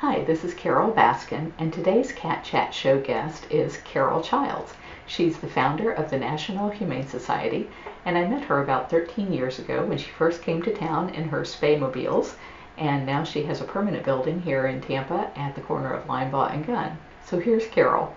Hi, this is Carol Baskin, and today's Cat Chat show guest is Carol Childs. She's the founder of the National Humane Society, and I met her about 13 years ago when she first came to town in her spay-mobiles, and now she has a permanent building here in Tampa at the corner of Linebaugh and Gunn. So here's Carol.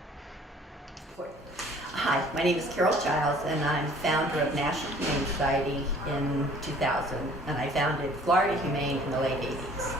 Hi, my name is Carol Childs, and I'm founder of National Humane Society in 2000, and I founded Florida Humane in the late 80s.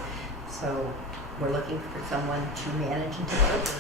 So we're looking for someone to manage and take over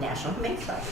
National Humane Society.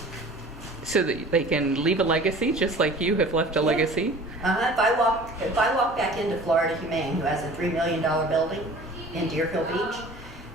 So that they can leave a legacy, just like you have left a legacy? If I walk back into Florida Humane, who has a $3 million building in Deerfield Beach,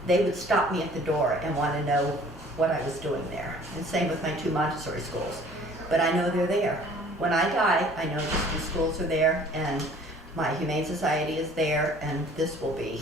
they would stop me at the door and want to know what I was doing there. And same with my 2 Montessori schools. But I know they're there. When I die, I know these 2 schools are there, and my Humane Society is there, and this will be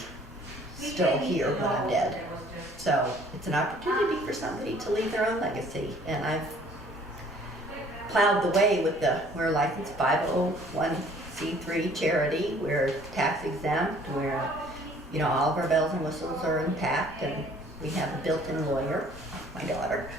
still here when I'm dead. So it's an opportunity for somebody to leave their own legacy. And I've plowed the way with we're a licensed 501c3 charity. We're tax exempt. We're, all of our bells and whistles are intact, and we have a built-in lawyer, my daughter.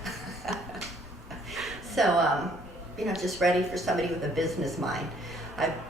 So, just ready for somebody with a business mind.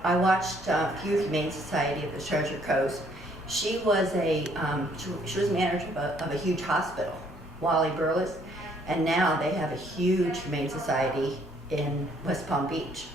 I watched Florida Humane Society of the Treasure Coast. She was she was manager of a huge hospital, Wally Burles, and now they have a huge Humane Society in West Palm Beach.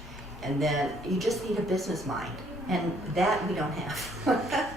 And then you just need a business mind, and that we don't have.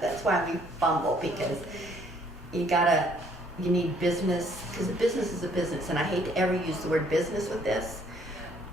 That's why we fumble, because you need business, because a business is a business, and I hate to ever use the word business with this,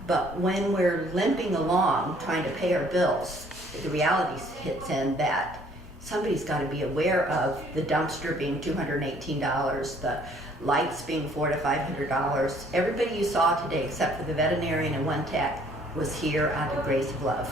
but when we're limping along trying to pay our bills, the reality hits in that somebody's got to be aware of the dumpster being $218, the lights being $400 to $500. Everybody you saw today, except for the veterinarian and one tech, was here out of grace of love.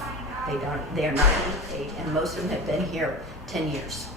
They are not getting paid, and most of them have been here 10 years.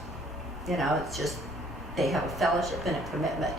It's just, they have a fellowship and a commitment,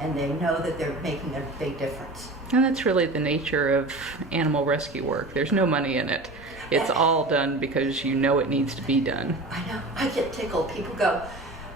and they know that they're making a big difference. And that's really the nature of animal rescue work. There's no money in it. It's all done because you know it needs to be done. I know. I get tickled. People go,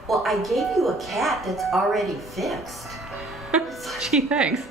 well, I gave you a cat that's already fixed. Gee, thanks.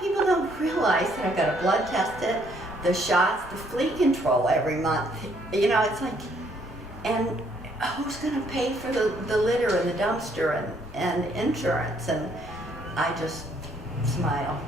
People don't realize that I've got to blood test it, the shots, the flea control every month. It's like, and who's going to pay for the litter and the dumpster and insurance? And I just smile.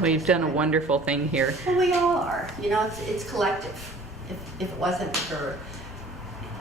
Well, you've done a wonderful thing here. Well, we all are. It's collective. If it wasn't for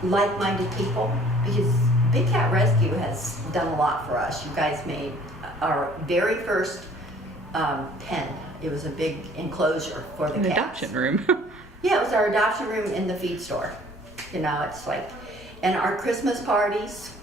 like-minded people, because Big Cat Rescue has done a lot for us. You guys made our very first pen. It was a big enclosure for the An cats. adoption room. Yeah, it was our adoption room in the feed store. It's like, and our Christmas parties,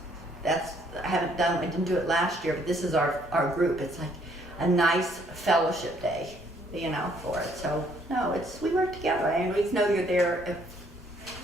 I didn't do it last year, but this is our group. It's like a nice fellowship day, for it. So, no, we work together. I always know you're there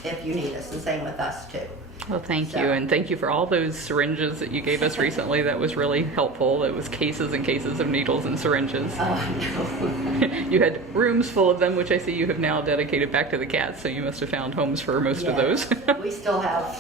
if you need us, and same with us too. Well, thank you, and thank you for all those syringes that you gave us recently. That was really helpful. It was cases and cases of needles and syringes. Oh, no. You had rooms full of them, which I see you have now dedicated back to the cats, so you must have found homes for most of those. we still have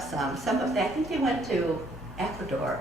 some. Some of them, I think they went to Ecuador.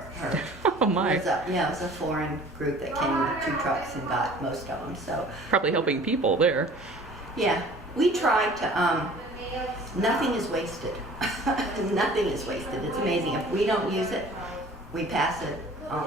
Oh my. It was a foreign group that came with 2 trucks and got most of them. So probably helping people there. Yeah, we try to, nothing is wasted. Nothing is wasted. It's amazing. If we don't use it, we pass it on.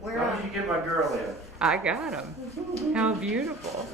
Why don't you get my girl in? I got him. How beautiful.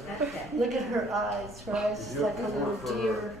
Look at her eyes. Her eyes is like a little deer.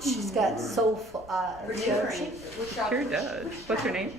She's got soulful eyes. Sure does. What's her name?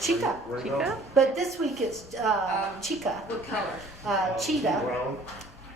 Chica. Chica? But this week it's Chica. What color? Cheetah.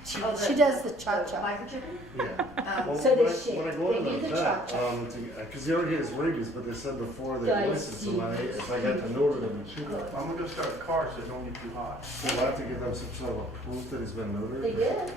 She does the cha-cha. Yeah. So does she. When I go They to do the the vet, cha-cha. because he already has rabies, but they said before they Guys, licensed him, if I got to neutered him and cheap, I'm gonna start a car so it don't get too hot. so I have to give them some sort of a proof that he's been neutered. They did?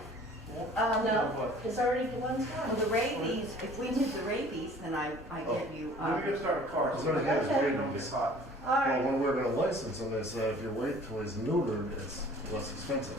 No, it's already one's Well, gone. the rabies, if we do the rabies, then I get you, We're gonna start a car He's so already it had his don't get rabies. hot. All Well, right. when we're gonna license him, they said if you wait till he's neutered, it's less expensive.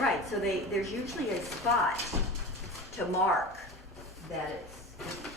Right, so there's usually a spot to mark that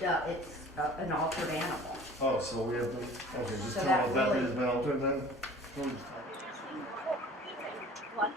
it's an altered animal. Oh, so we have been, okay, just So tell that me that really- has been altered then? What?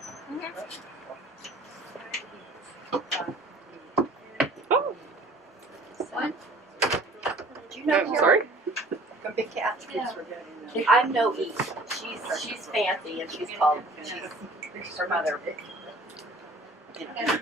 Oh, What? Did you know I'm sorry. from Big Cat? I'm no E. She's fancy and she's her mother. You know.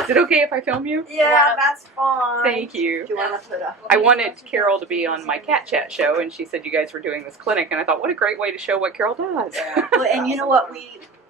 Is it okay if I film you? Yeah, that's fine. Thank you. Do you want to put a? I wanted Carol to be on my Cat Chat show, and she said you guys were doing this clinic, and I thought, what a great way to show what Carol does. Well, and you know what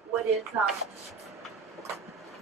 what is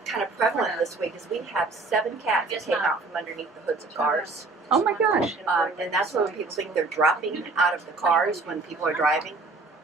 kind of prevalent this week is we have 7 cats that came out from underneath the hoods of cars. Oh my gosh. And that's when people think they're dropping out of the cars when people are driving.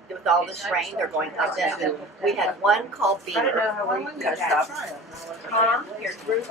With all this rain, they're going up and we had one called Beamer. Because, here, Bruce,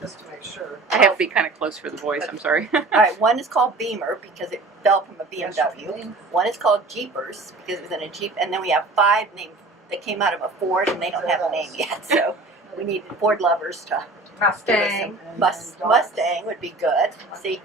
just to make sure. I have to be kind of close for the voice, I'm sorry. All right, one is called Beamer because it fell from a BMW. One is called Jeepers because it was in a Jeep. And then we have 5 named that came out of a Ford and they don't have a name yet. So we need Ford lovers to Mustang. Mustang would be good. See,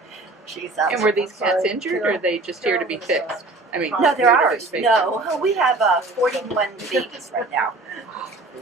she's And were these cats injured, or are they just here to be fixed? I mean, no, they're here to be ours. fixed. No, we have 41 babies right now.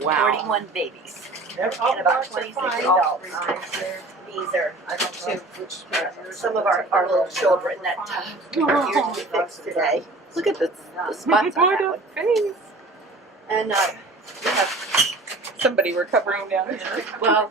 Wow. 41 babies and about 26 adults. These are some of our little children that are here to be fixed today. Look at the spots on that one. Face. And we have, Somebody recovering down here. well,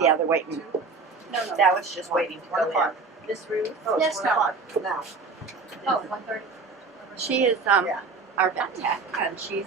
yeah, they're waiting. That was just waiting to go in. Miss Ruth? Yes, no. No. Oh, 1:30. She is our vet tech, and she's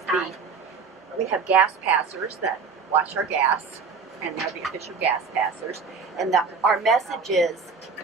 we have gas passers that watch our gas, and they're the official gas passers. And our message is,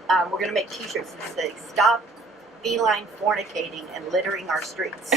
we're going to make t-shirts that say, stop feline fornicating and littering our streets.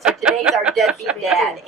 So today's our deadbeat dad.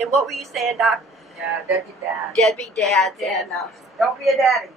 And what were you saying, Doc? Yeah, deadbeat dad. Deadbeat dads and, Don't be a daddy.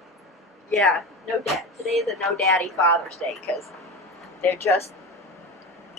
yeah, no dad. Today's a no daddy Father's Day, because they're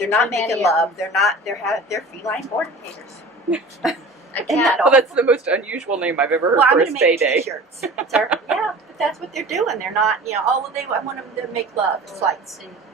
not Too many making of love. They're feline fornicators. A Isn't that cat. Well, that's the most unusual name I've ever heard Well, I'm for a going to spay make day. t-shirts. Yeah, but that's what they're doing. They're not, I want them to make love. It's like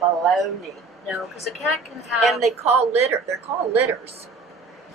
baloney. No, because a cat can have. And they're called litters.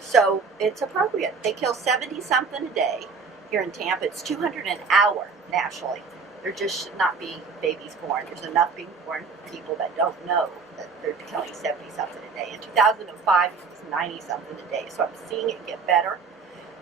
So it's appropriate. They kill 70-something a day here in Tampa. It's 200 an hour nationally. There just should not be babies born. There's enough being born people that don't know that they're killing 70-something a day. In 2005, it was 90-something a day. So I'm seeing it get better.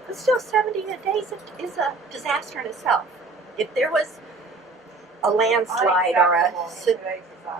But still, 70 a day is a disaster in itself. If there was a landslide or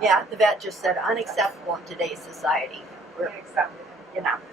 yeah, the vet just said unacceptable in today's society.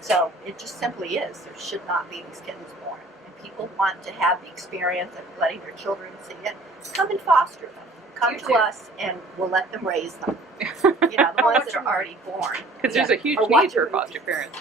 So it just simply is. There should not be these kittens born. And people want to have the experience of letting their children see it. Come and foster them. Come to us and we'll let them raise them. The ones that are already born. Because there's a huge Or watch need for movies. foster parents.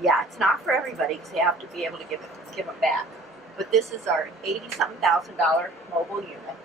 Yeah, it's not for everybody because you have to be able to give them back. But this is our $80-something thousand mobile unit.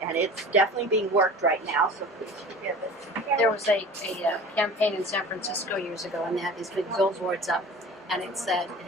And it's definitely being worked right now, so please forgive us. There was a campaign in San Francisco years ago, and they had these big billboards up, and it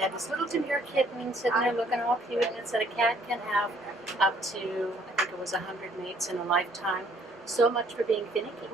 had this little demure kitten sitting there looking all cute, and it said a cat can have up to, I think it was 100 mates in a lifetime. So much for being finicky.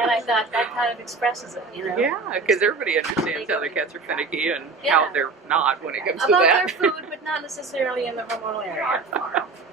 And I thought that kind of expresses it, Yeah, because everybody understands how their cats are finicky and how they're not when it comes to About that. their food, but not necessarily in the hormonal area.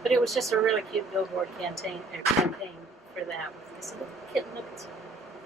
But it was just a really cute billboard campaign for that. This little kitten looked.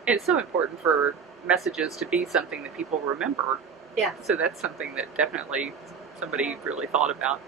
It's so important for messages to be something that people remember. Yeah. So that's something that definitely somebody really thought about.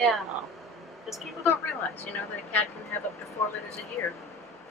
Yeah. Because people don't realize, that a cat can have up to 4 litters a year.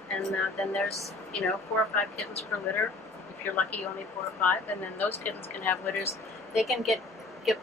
And then there's, 4 or 5 kittens per litter. If you're lucky, only 4 or 5. And then those kittens can have litters. They can get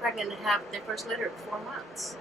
pregnant and have their first litter at 4 months.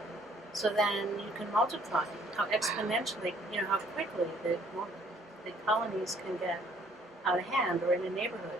So then you can multiply how exponentially, how quickly the colonies can get out of hand, or in a neighborhood,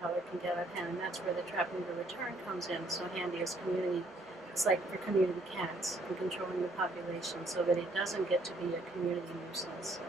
how it can get out of hand. And that's where the trap neuther return comes in so handy as community. It's like for community cats and controlling the population so that it doesn't get to be a community nuisance.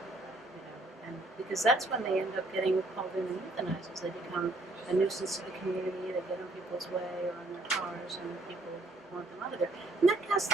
And because that's when they end up getting called in and euthanized, as they become a nuisance to the community, they get in people's way or on their cars, and people want them out of there. And that costs,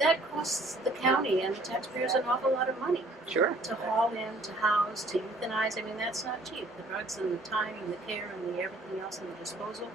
that costs the county and the taxpayers an awful lot of money Sure. to haul in, to house, to euthanize. I mean, that's not cheap. The drugs and the time and the care and the everything else and the disposal.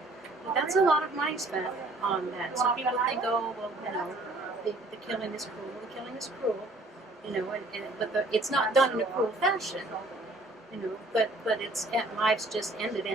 But that's a lot of money spent on that. So people think, oh, well, you know, the killing is cruel. The killing is cruel, you know, but it's not done in a cruel fashion, you know. But it's lives just ended.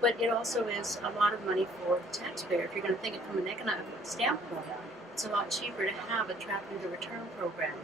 But it also is a lot of money for the taxpayer. If you're going to think it from an economic standpoint, it's a lot cheaper to have a trap neuter return program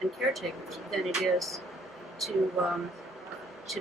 and caretakers than it is to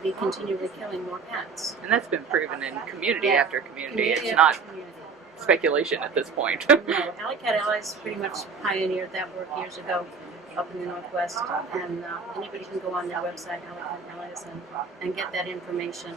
be continually killing more cats. And that's been proven in community Yeah. after community. It's after not community. speculation at this point. No, Alley Cat Allies pretty much pioneered that work years ago up in the Northwest, and anybody can go on their website, Alley Cat Allies, and get that information.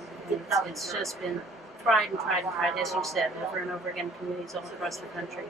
It's just been tried and tried and tried, as you said, over and over again, communities all across the country.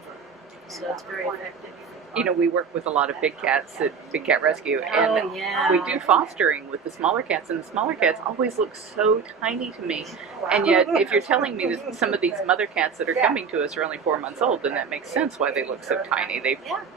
So it's very effective. You know, we work with a lot of big cats at Big Cat Rescue, and Oh, yeah. we do fostering with the smaller cats, and the smaller cats always look so tiny to me. And yet, if you're telling me that some of these mother cats that are coming to us are only 4 months old, then that makes sense why they look so tiny.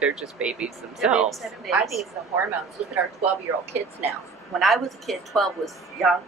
They're just babies themselves. I think it's the hormones. Look at our 12-year-old kids now. When I was a kid, 12 was young.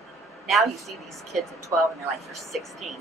Now you see these kids at 12 and they're like, they're 16.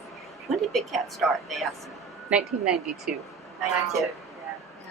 When did Big Cat start? They asked me. 1992. 92.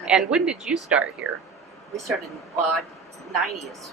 And when did you start here? We started in 90s.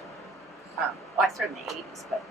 Well, I started in the 80s, but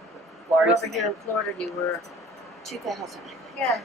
Florida. Over here in Florida, you were 2000, I think. Yeah. It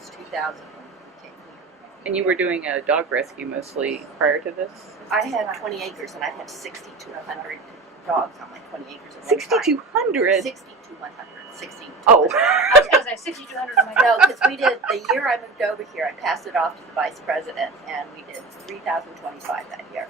was 2000 when we came here. And you were doing a dog rescue mostly prior to this? I had 20 acres and I had 60 to 100 dogs on my 20 acres at one time. 6,200? 60 to 100. 60 to Oh. 100. I was going to say 6,200 on my No, because we did, the year I moved over here, I passed it off to the vice president, and we did 3,025 that year.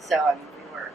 So, I mean, we were,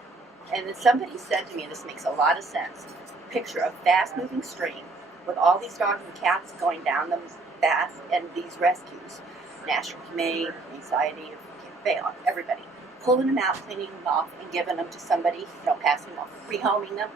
and then somebody said to me, and this makes a lot of sense, picture a fast-moving stream with all these dogs and cats going down them fast, and these rescues, National Humane Society, everybody, pulling them out, cleaning them off, and giving them to somebody, passing them off, rehoming them.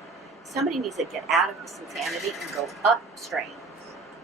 Somebody needs to get out of this insanity and go upstream.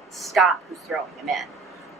Stop who's throwing them in.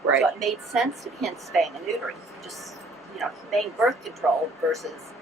Right. So it made sense to me in spaying and neutering. Just, humane birth control versus,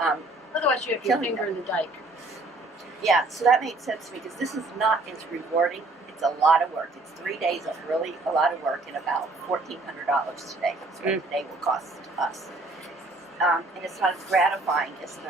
otherwise you have your Killing finger in the dike. yeah, so that made sense to me because this is not as rewarding. It's a lot of work. It's 3 days of really a lot of work and about $1,400 today. That's what today will cost us. And it's not as gratifying as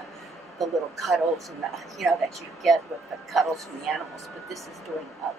the little cuddles and that you get with the cuddles from the animals, but this is doing a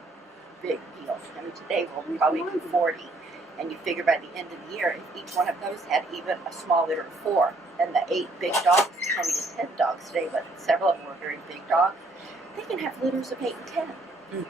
big deal. I mean, today we'll probably do 40, and you figure by the end of the year, if each one of those had even a small litter of 4, and the 8 big dogs, we did 10 dogs today, but several of them were very big dogs, they can have litters of 8 and 10.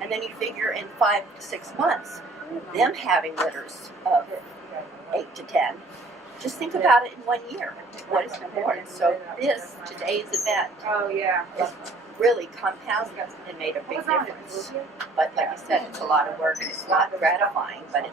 And then you figure in 5 to 6 months, them having litters of 8 to 10. Just think about it in 1 year, what is important. So today's event, is really compounded and made a big difference. But like I said, it's a lot of work and it's not gratifying, but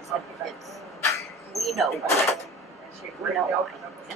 we know why. We know why.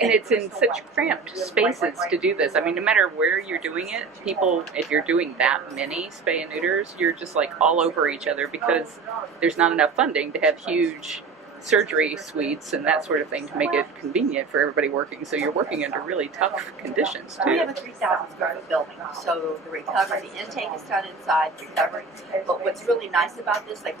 And it's in such cramped spaces to do this. I mean, no matter where you're doing it, people, if you're doing that many spay and neuters, you're just like all over each other because there's not enough funding to have huge surgery suites and that sort of thing to make it convenient for everybody working. So you're working under really tough conditions We too. have a 3,000 square foot building, so the recovery, the intake is done inside, the recovery. But what's really nice about this, like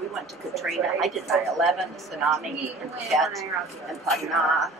we went to Katrina, I did 9/11, the tsunami, and Jet, and Pagna.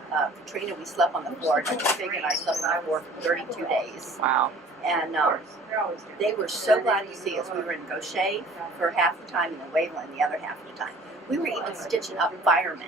Katrina, we slept on the floor, and Fig and I slept on the floor for 32 days. Wow. And they were so glad to see us. We were in Gaucher for half the time and then Waveland the other half of the time. We were even stitching up firemen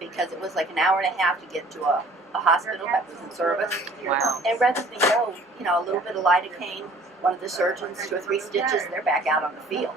because it was like an hour and a half to get to a hospital that was in service. Wow. And rather than go, a little bit of lidocaine, one of the surgeons, 2 or 3 stitches, they're back out on the field,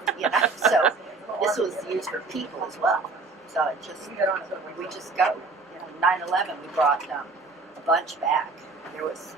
So this was used for people as well. So we just go. 9/11, we brought a bunch back. There was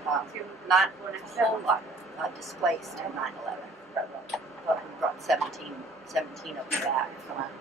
not a whole lot displaced in 9/11, but we brought 17 of them back from that.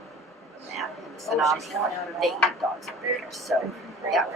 And the tsunami, they eat dogs over there. So yeah,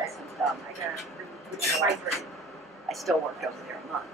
I still worked over there a month.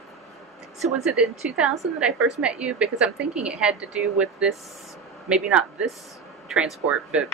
So was it in 2000 that I first met you? Because I'm thinking it had to do with this, maybe not this transport, but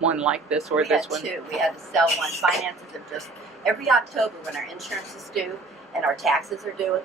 one like this or this one. We had 2. We had to sell one. Finances have just, every October when our insurance is due and our taxes are due,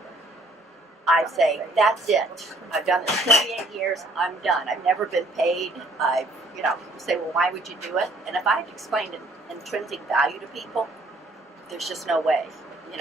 I say, that's it. I've done this 28 years. I'm done. I've never been paid. People say, well, why would you do it? And if I'd explained intrinsic value to people, there's just no way.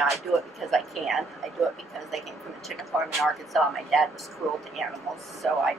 I do it because I can. I do it because they came from a chicken farm in Arkansas. My dad was cruel to animals, so I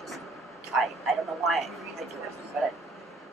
don't know why I do it, but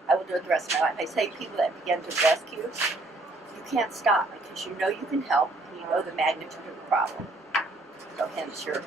I will do it the rest of my life. I say people that begin to rescue, you can't stop because you know you can help and you know the magnitude of the problem. So hence you're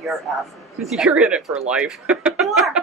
You're in it for life. you are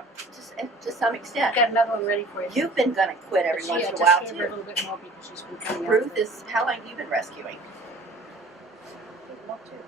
to some extent. I've got another one ready for you. You've been gonna quit every She, once I in a just while gave her a too. little bit more because she's been coming out. Ruth is how long have you been rescuing?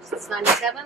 Since 97.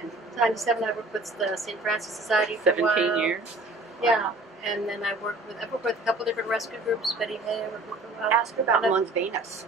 And 97, I worked with the St. Francis Society for a 17 while. years. Yeah, and then I worked with a couple different rescue groups. Betty Hay, I worked with for a while. Ask her about And Mons Venus.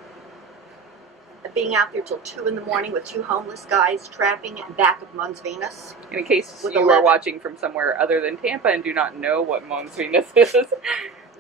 Being out there till 2 in the morning with 2 homeless guys trapping in back of Mons Venus. In case With you 11. are watching from somewhere other than Tampa and do not know what Mons Venus is.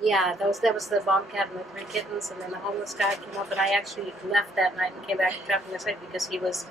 Yeah, that was the bomb cat and the 3 kittens, and then the homeless guy came up, and I actually left that night and came back to trapping the site because he was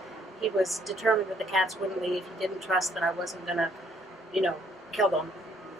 determined that the cats wouldn't leave. He didn't trust that I wasn't gonna, kill them.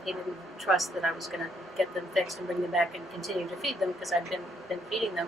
He didn't trust that I was gonna get them fixed and bring them back and continue to feed them because I'd been feeding them,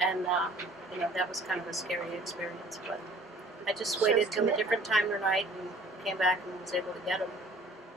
and that was kind of a scary experience. But I just waited till a different time of night and came back and was able to get them.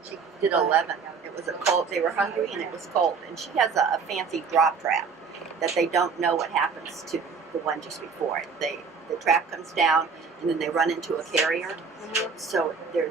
She did 11. It was a cold. They were hungry and it was cold. And she has a fancy drop trap that they don't know what happens to the one just before it. The trap comes down and then they run into a carrier. Mm-hmm. So the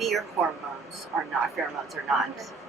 pheromones are not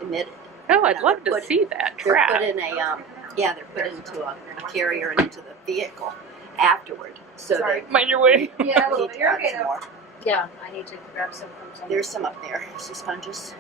emitted. Oh, I'd love to Put- see that They're trap. put in they're put into a carrier and into the vehicle afterward. So Sorry. Mind your way. Yeah, they need to you're add okay some though. more. Yeah, I need to grab some from somewhere. There's some up there, some sponges.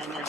And then,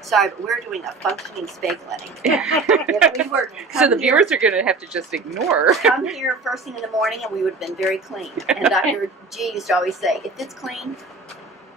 sorry, but we're doing a functioning spay clinic. If we were So the viewers are going to have to just ignore. come here first thing in the morning and we would have been very clean. And Dr. G used to always say, if it's clean,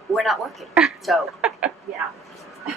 we're not working. So, yeah. No,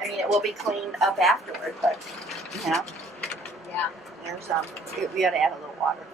I mean, it will be cleaned up afterward, but, Yeah. there's, we got to add a little water.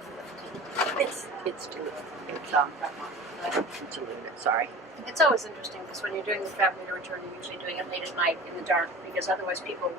It's diluted. It's diluted, sorry. It's always interesting because when you're doing the trap later return, you're usually doing it late at night in the dark because otherwise people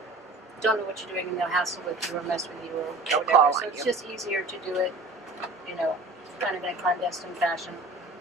don't know what you're doing and they'll hassle with you or mess with you or They'll whatever. call So on it's you. just easier to do it, kind of in a clandestine fashion.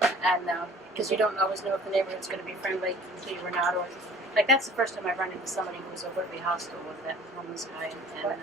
And because you don't always know if the neighborhood's going to be friendly to you or not. Or like that's the first time I've run into somebody who was overtly hostile with that homeless guy. And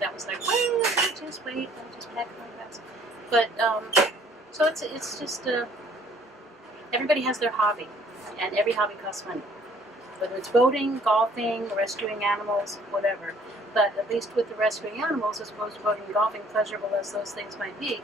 that was like, wait, just wait, I'll just pack my bags. But so it's just everybody has their hobby, and every hobby costs money. Whether it's boating, golfing, rescuing animals, whatever. But at least with the rescuing animals, as opposed to boating and golfing, pleasurable as those things might be,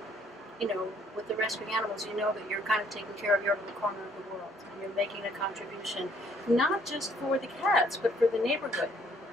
with the rescuing animals, you know that you're kind of taking care of your little corner of the world, and you're making a contribution, not just for the cats, but for the neighborhood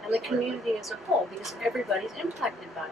and the community as a whole, because everybody's impacted by it.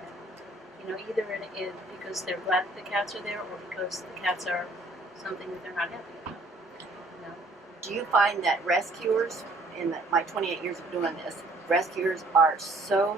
Either in because they're glad that the cats are there, or because the cats are something that they're not happy about. Do you find that rescuers, in my 28 years of doing this, rescuers are so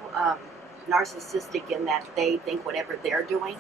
narcissistic in that they think whatever they're doing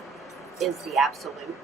is the absolute?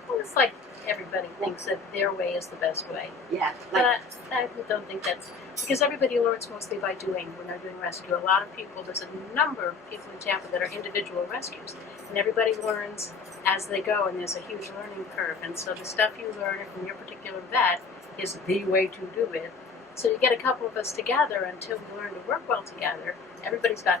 Well, it's like everybody thinks that their way is the best way. Yeah. But Like, I don't think that's because everybody learns mostly by doing when they're doing rescue. A lot of people, there's a number of people in Tampa that are individual rescues, and everybody learns as they go, and there's a huge learning curve. And so the stuff you learn from your particular vet is the way to do it. So you get a couple of us together until we learn to work well together. Everybody's got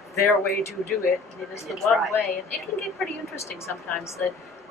their way to do it, and it is the That's one right. way. And it can get pretty interesting sometimes.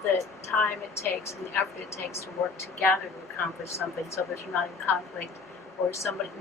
The time it takes and the effort it takes to work together to accomplish something, so that you're not in conflict or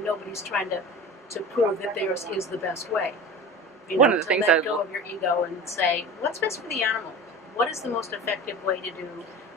nobody's trying to prove that theirs is the best way. One of the things to I let go of your ego and say, what's best for the animal? What is the most effective way to do,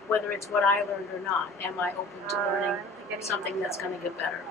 whether it's what I learned or not? Am I open to learning something that's going to get better?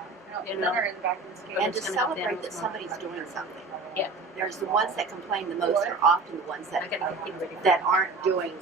and to celebrate that somebody's doing something. Yeah. There's the ones that complain the most are often the ones I that got to get ready. that aren't doing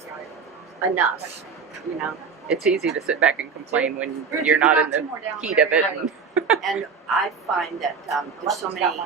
enough. It's easy to sit back and complain when you're not in the heat of it. And And I find that there's so many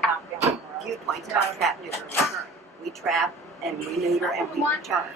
viewpoints about trap, neuter, return. We trap and we neuter and we return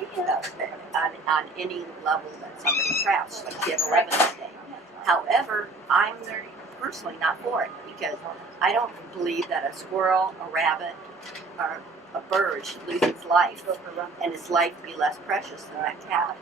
on any level that somebody traps, like she had 11 today. However, I'm personally not for it because I don't believe that a squirrel, a rabbit, or a bird should lose its life and its life be less precious than that cat.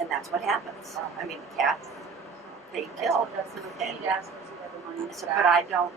And that's what happens. I mean, cats, they kill. And so, but I don't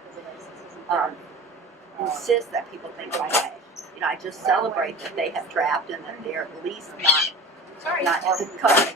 insist that people think that way. You know, I just celebrate that they have trapped and that they're at least not causing,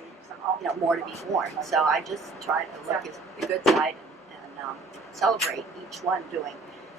you know, more to be born. So I just try to look at the good side and celebrate each one doing.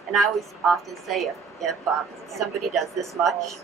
And I always often say if somebody does this much,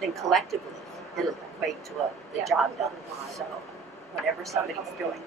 then collectively it'll equate to the job done. So whatever somebody's doing.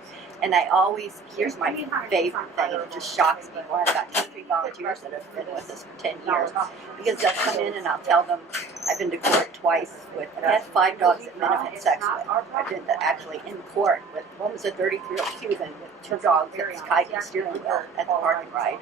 And I always, here's my favorite thing, it just shocks me. I've got 2 or 3 volunteers that have been with us for 10 years. Because they'll come in and I'll tell them, I've been to court twice with, I've had 5 dogs that men have had sex with. I've been actually in court with, one was a 33-year-old Cuban with 2 dogs that was tied to the steering wheel at the parking ride.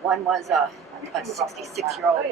One was a 66-year-old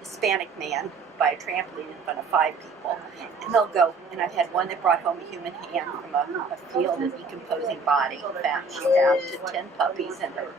Hispanic man by a trampoline in front of 5 people. And they'll go, and I've had one that brought home a human hand from a field, a decomposing body. She found 10 puppies in her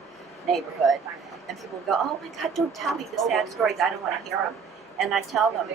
neighborhood. And people go, oh my God, don't tell me the sad stories. I don't want to hear them. And I tell them,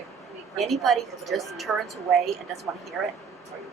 anybody who just turns away and doesn't want to hear it,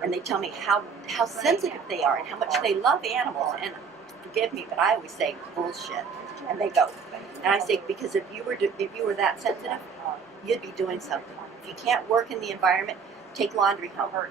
and they tell me how sensitive they are and how much they love animals, and forgive me, but I always say bullshit. And they go. And I say, because if you were that sensitive, you'd be doing something. If you can't work in the environment, take laundry home.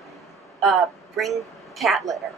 Bring cat litter.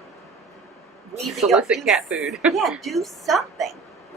Solicit cat food. Yeah, do something.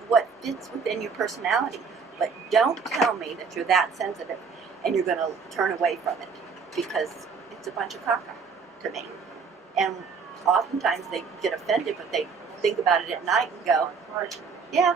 What fits within your personality. But don't tell me that you're that sensitive and you're going to turn away from it, because it's a bunch of caca to me. And oftentimes they get offended, but they think about it at night and go, yeah,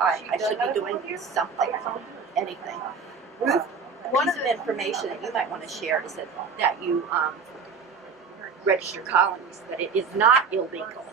I should be doing something, anything. Ruth, a piece of information that you might want to share is that you register colonies, that it is not illegal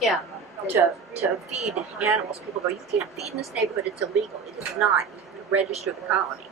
to feed animals. People go, you can't feed in this neighborhood, it's illegal. It is not. You register the colony.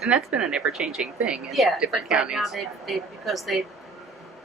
And that's been an ever-changing thing in different but counties. Right now because they've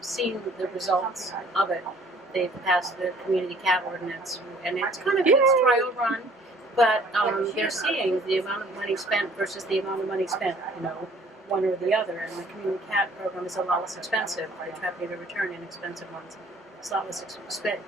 seen the results of it, they've passed the community cat ordinance, and it's kind of it's trial run, but they're seeing the amount of money spent versus the amount of money spent, you know, one or the other. And the community cat program is a lot less expensive. They trap to return inexpensive ones. It's a lot less expensive.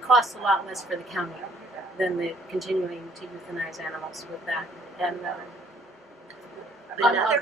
Costs a lot less for the county than the continuing to euthanize animals with that. And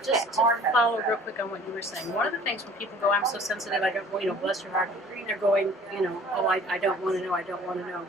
just to follow real quick on what you were saying. One of the things when people go, I'm so sensitive, I don't, you know, bless your heart, they're going, you know, oh, I don't want to know, I don't want to know.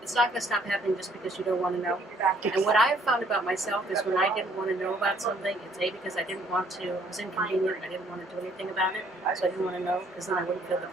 It's not going to stop happening just because you don't want to know. And what I have found about myself is when I didn't want to know about something, it's A, because I didn't want to, it was inconvenient, I didn't want to do anything about it, so I didn't want to know, because then I wouldn't feel the,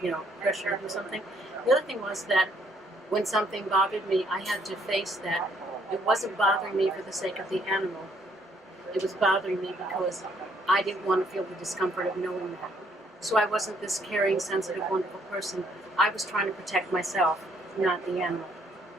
you know, pressure to do something. The other thing was that when something bothered me, I had to face that it wasn't bothering me for the sake of the animal. It was bothering me because I didn't want to feel the discomfort of knowing that. So I wasn't this caring, sensitive, wonderful person. I was trying to protect myself, not the animal.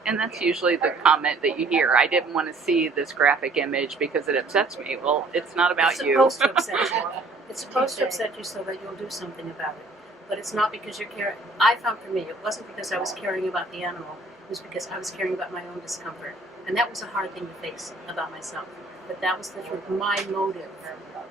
And that's usually the comment that you hear. I didn't want to see this graphic image because it upsets me. Well, it's not about you. It's supposed to upset you. It's supposed to upset you so that you'll do something about it. But it's not because you're caring. I found for me, it wasn't because I was caring about the animal. It was because I was caring about my own discomfort. And that was a hard thing to face about myself. But that was the truth. My motive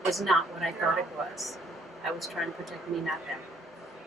was not what I thought it was. I was trying to protect me, not them.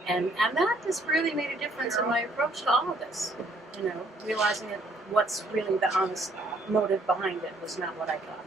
And that just really made a difference in my approach to all of this. You know, realizing that what's really the honest motive behind it was not what I thought.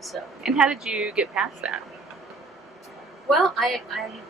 So. And how did you get past that? Well, I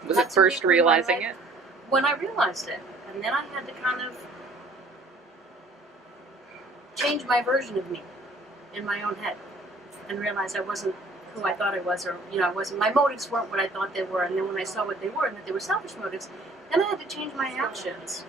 was it first realizing it? When I realized it, and then I had to kind of change my version of me in my own head, and realize I wasn't who I thought I was, or I wasn't. My motives weren't what I thought they were, and then when I saw what they were, and that they were selfish motives, then I had to change my actions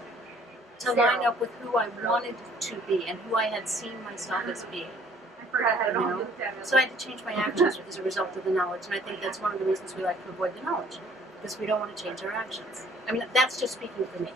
to line up with who I wanted to be and who I had seen myself as being. So I had to change my actions as a result of the knowledge, and I think that's one of the reasons we like to avoid the knowledge, because we don't want to change our actions. I mean, that's just speaking for me,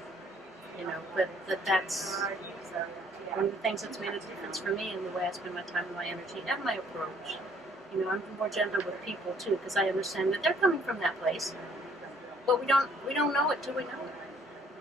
but that's one of the things that's made a difference for me in the way I spend my time and my energy and my approach You know, I'm more gentle with people too, because I understand that they're coming from that place, but we don't know it till we know it.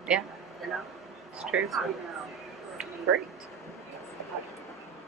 Yeah, You know. it's true. Great.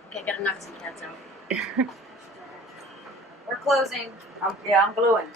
Okay, I gotta knock some cats out. We're closing. I'm gluing.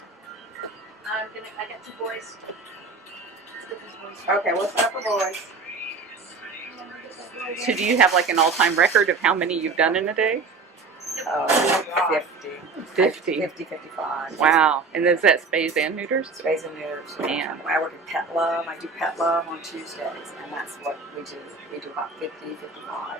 I got 2 boys. Let's get these boys. Okay, what's up for boys? So do you have like an all-time record of how many you've done in a day? 50. 50. 50, 55. Wow. And is that spays and neuters? Spays and neuters. Man. I work in Pet Love. I do Pet Love on Tuesdays, and that's what we do. We do about 50, 55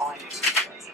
on Tuesdays.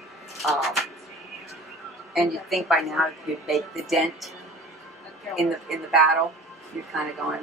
And you'd think by now you'd make the dent in the battle. You're kind of going,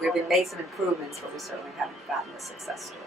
we've made some improvements, but we certainly haven't gotten the success story.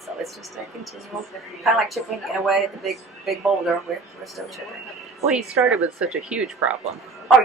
So it's just a continual, kind of like chipping away at the big boulder. We're still chipping. Well, you started with such a huge problem. Oh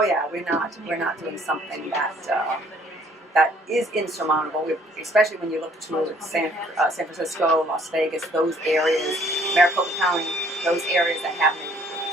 yeah. We're not doing something that is insurmountable. Especially when you look to San Francisco, Las Vegas, those areas, Maricopa County, those areas that haven't been.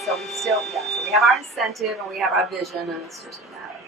So we still, so we have our incentive and we have our vision, and it's just a matter.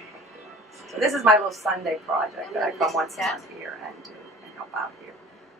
So this is my little Sunday project that I come once a month here and do and help out here.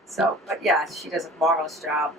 So, but yeah, she does a marvelous job.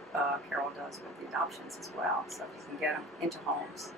Carol does with the adoptions as well. So if you can get them into homes,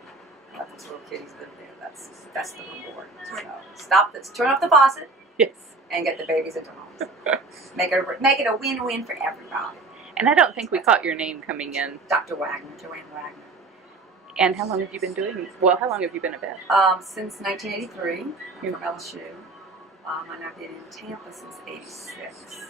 let those little kitties live there. That's the reward. So turn off the faucet. Yes. And get the babies into homes. Make it a win-win for everybody. And I don't think we caught your name coming in. Dr. Wagner, Joanne Wagner. And how long have you been doing? Well, how long have you been a vet? Since 1983, from LSU. And I've been in Tampa since '86.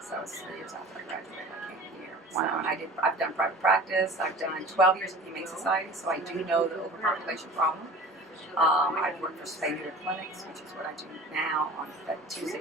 So it's 3 years after I graduated, I came here. Wow. So I've done private practice. I've done 12 years in the Humane Society, so I do know the overpopulation problem. I've worked for spayed neutered clinics, which is what I do now on that Tuesday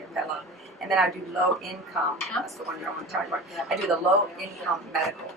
at Pet Love. And then I do low income. That's the one you're on talking about. I do the low income medical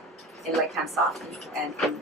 in Lake Kansasaki and in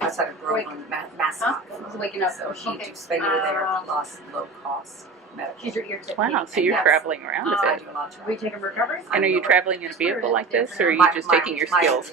outside of Groveland, Massachusetts. Waking up. So she do spay neuter there plus low cost medical. She's your ear tip. Wow, so you're traveling around a I bit. do a lot of We traveling. take them recovery? And are you traveling in a vehicle like this, or are you just taking your skills?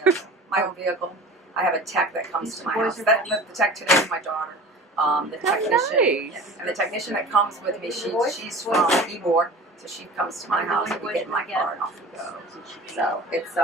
My own vehicle. I have a tech that comes to my house. The tech today is my daughter. The technician. Nice. And the technician that comes with me, she's from Ybor, so she comes to my house and we get in my car and off we go. So it's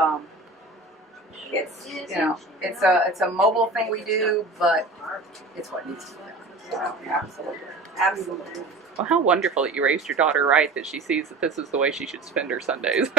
it's a mobile thing we do, but it's what needs to be done. So, absolutely. Well, how wonderful that you raised your daughter right, that she sees that this is the way she should spend her Sundays.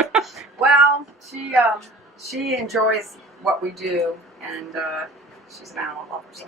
Well, she enjoys what we do, and she's an animal lover. So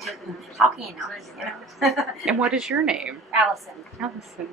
how can you not? You know. And what is your name? Allison. Allison.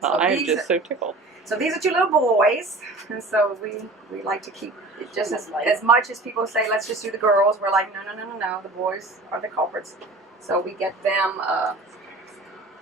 So Well, I am these- just so tickled. So these are 2 little boys, and so we like to keep it just as much as people say, let's just do the girls. We're like, no, the boys are the culprits. So we get them,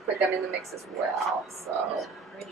put them in the mix as well. So and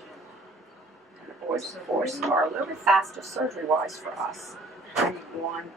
the boys, of course, are a little bit faster surgery-wise for us. I need one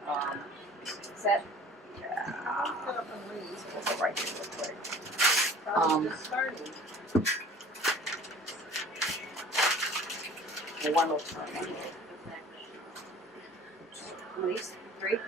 set. Yeah. Let's go right here real quick. One little turn. These 3?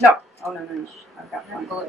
No. Oh, no. I've got one. Yeah,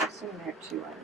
I'm assuming they have 2 others.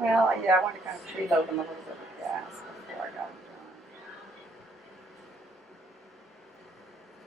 Well, yeah, I want to kind of preload them a little bit with gas before I got them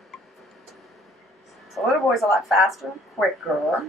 done. So little boy's a lot faster, quicker.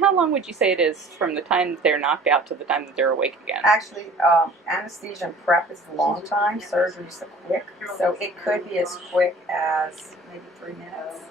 How long would you say it is from the time that they're knocked out to the time that they're awake again? Actually, anesthesia and prep is a long time. Surgery is quick. So it could be as quick as maybe 3 minutes.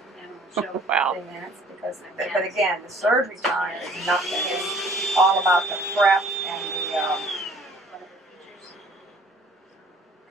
Wow. 3 minutes. But again, the surgery time is nothing. It's all about the prep and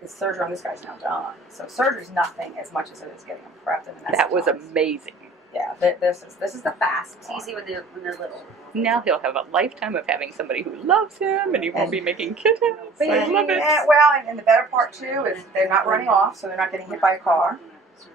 the surgery on this guy's now done. So surgery's nothing as much as it is getting them prepped. And That was amazing. Yeah, this is the fast It's one. easy when they're little. Now he'll have a lifetime of having somebody who loves him, and he won't be making kittens. I love it. Yeah, well, and the better part too is they're not running off, so they're not getting hit by a car.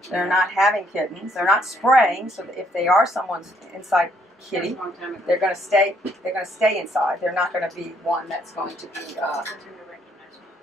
They're not having kittens. They're not spraying, so that if they are someone's inside kitty, they're going to stay. They're going to stay inside. They're not going to be one that's going to be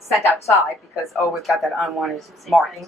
sent outside because, oh, we've got that unwanted marking.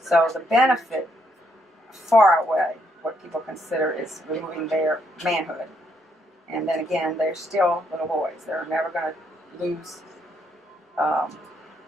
So the benefit far outweigh what people consider is removing their manhood. And then again, they're still little boys. They're never going to lose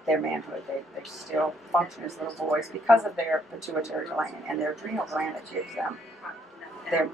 their manhood. They still function as little boys because of their pituitary gland and their adrenal gland that gives them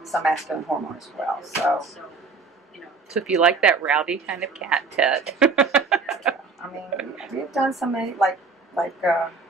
some masculine hormone as well. So if you like that rowdy kind of cat, Ted. I mean, we've done so many, like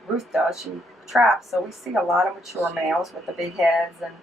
Ruth does. She traps, so we see a lot of mature males with the big heads and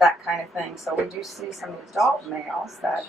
that kind of thing. So we do see some adult males that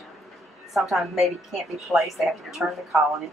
sometimes maybe can't be placed. They have to return to colony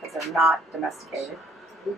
because they're not domesticated.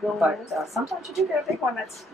But sometimes you do get a big one that's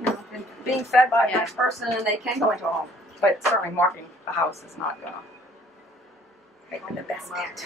being fed by a nice person and they can go into a home. But certainly marking the house is not going to make them the best cat.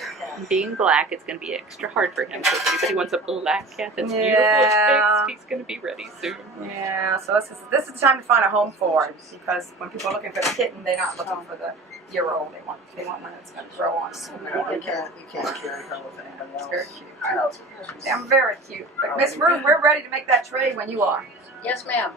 Being black, it's going to be extra hard for him. So if anybody wants a black cat that's beautiful Yeah. and fixed, he's going to be ready soon. Yeah, so this is the time to find a home for it, because when people are looking for the kitten, they're not looking for the year-old. They want one that's going to grow on. You can't carry her with anybody It's else. very cute. They're very cute. But Miss Ruth, we're ready to make that trade when you are. Yes, ma'am.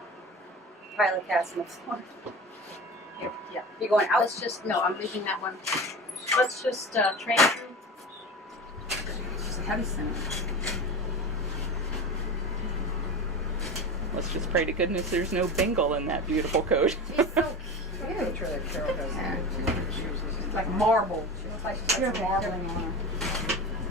Violet cats on the floor. Here, yeah. You going out? Let's just, no, I'm leaving that one. Let's just train through. She's a heavy center. Let's just pray to goodness there's no Bengal in that beautiful coat. She's so cute. She's like marble. She looks like she's got some marbling on her.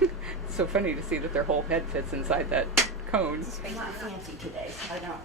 It's so funny to see that their whole head fits inside that cone. I'm not fancy today, so I don't.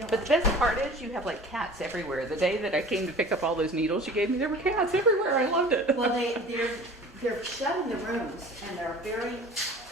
But the best part is you have like cats everywhere. The day that I came to pick up all those needles you gave me, there were cats everywhere. I loved it. Well, they're shut in the rooms, and they're very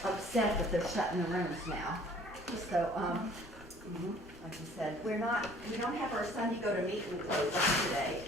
upset that they're shut in the rooms now. So, like you said, we don't have our Sunday go to meeting clothes on today.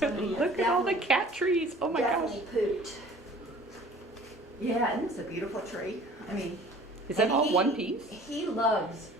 But, Look at all the cat trees. Oh my gosh. definitely pooped. Yeah, and it's a beautiful tree. I mean, Is that and all one piece? He loves.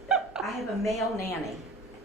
I have a male nanny.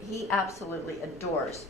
He absolutely adores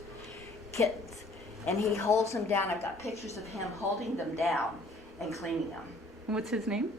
kittens, and he holds them down. I've got pictures of him holding them down and cleaning them. What's his name?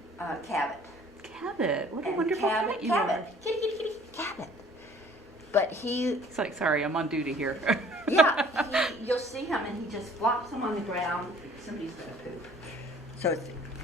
Cabot. Cabot. What a And wonderful cat you are. Cabot. Kitty, kitty, kitty, Cabot. But he, It's like, sorry, I'm on duty here. yeah, you'll see him, and he just flops them on the ground. Somebody's gonna poop. So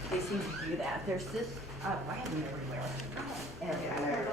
they seem to do that. There's this. I have them everywhere. Everywhere.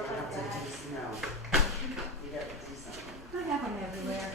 I have them everywhere.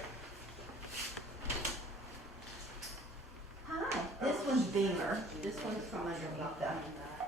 Hi. This one's Beamer. This one's from underneath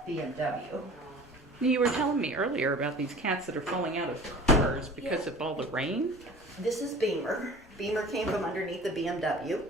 the BMW. You were telling me earlier about these cats that are falling out of cars because of all the rain. This is Beamer. Beamer came from underneath the BMW.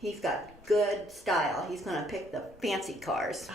He's got good style. He's going to pick the fancy cars.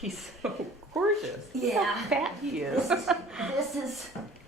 He's so gorgeous. Yeah. How fat he is.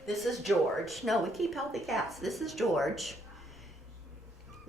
This is George. No, we keep healthy cats. This is George.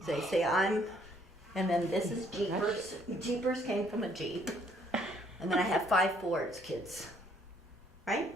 They say I'm, and then this is Jeepers. Jeepers came from a Jeep. And then I have 5 Fords, kids. Right?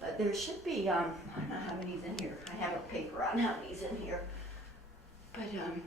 But there should be, I don't know how many's in here. I have a paper on how many's in here. But,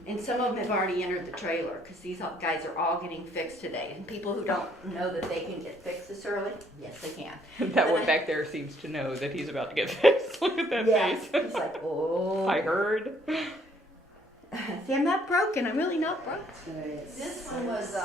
and some of them have already entered the trailer because these guys are all getting fixed today. And people who don't know that they can get fixed this early, yes, they can. That one back there seems to know that he's about to get fixed. Look at that Yeah, face. he's like, oh. I heard. See, I'm not broken. I'm really not broken. This one was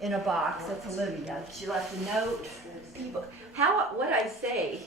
in a box. That's Olivia. She left a note. People, what I say,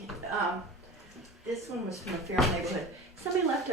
this one was from a fair neighborhood. Somebody left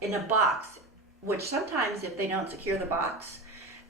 in a box, which sometimes if they don't secure the box,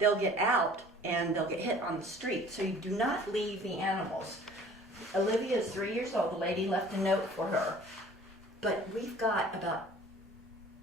they'll get out and they'll get hit on the street. So you do not leave the animals. Olivia is 3 years old. The lady left a note for her. But we've got about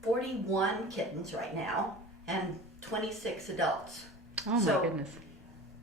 41 kittens right now and 26 adults. Oh my goodness.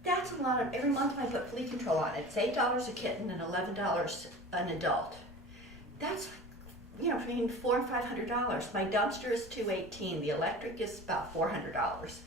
That's a lot of, every month I put flea control on it. It's $8 a kitten and $11 an adult. That's, between $400 and $500. My dumpster is $218. The electric is about $400.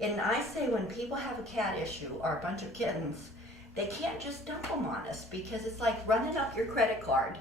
And I say when people have a cat issue or a bunch of kittens, they can't just dump them on us because it's like running up your credit card,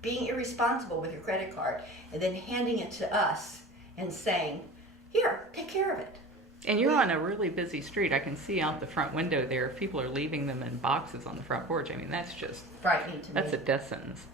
being irresponsible with your credit card, and then handing it to us and saying, Here, take care of it. And you're on a really busy street. I can see out the front window there. People are leaving them in boxes on the front porch. I mean, that's just, Frightening to me. that's a death sentence.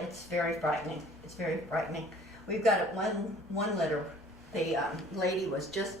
It's very frightening. It's very frightening. We've got one litter. The lady was just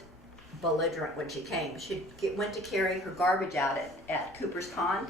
belligerent when she came. She went to carry her garbage out at Cooper's Pond,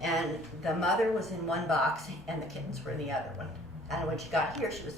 and the mother was in one box and the kittens were in the other one. And when she got here, she was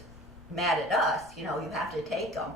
mad at us. You know, you have to take them.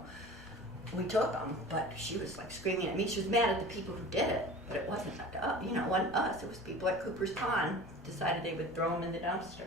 We took them, but she was like screaming at me. She was mad at the people who did it, but it wasn't wasn't us. It was people at Cooper's Pond decided they would throw them in the dumpster.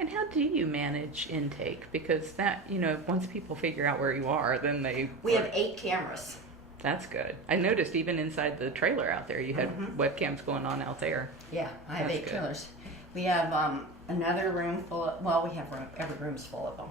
And how do you manage intake? Because that, once people figure out where you are, then We have 8 cameras. That's good. I noticed even inside the trailer out there, you had webcams going on out there. Yeah, I have That's 8 good. killers. We have another room full of, we have every room's full of them.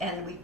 And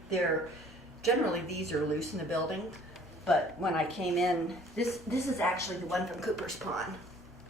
generally these are loose in the building, but when I came in, this is actually the one from Cooper's Pond.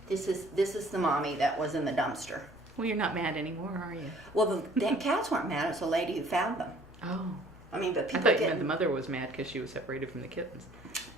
This is the mommy that was in the dumpster. Well, you're not mad anymore, are you? Well, the cats weren't mad. It was the lady who found them. Oh. I mean, but I people thought you meant the mother was mad because she was separated from the kittens.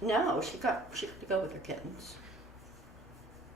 No, she got to go with her kittens.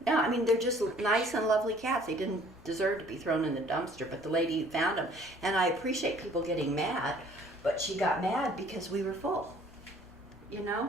No, I mean, they're just nice and lovely cats. They didn't deserve to be thrown in the dumpster, but the lady who found them, and I appreciate people getting mad, but she got mad because we were full.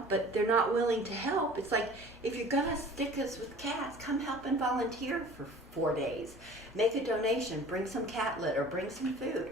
But they're not willing to help. It's like, if you're gonna stick us with cats, come help and volunteer for 4 days. Make a donation, bring some cat litter, bring some food.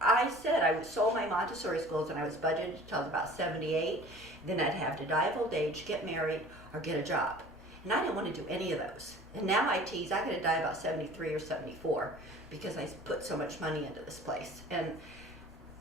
I said I sold my Montessori schools and I was budgeted until I was about 78. Then I'd have to die of old age, get married, or get a job. And I didn't want to do any of those. And now I tease, I could have died about 73 or 74 because I put so much money into this place. And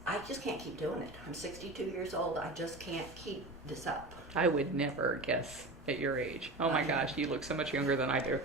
I just can't keep doing it. I'm 62 years old. I just can't keep this up. I would never guess at your age. Oh my gosh, you look so much younger than I do.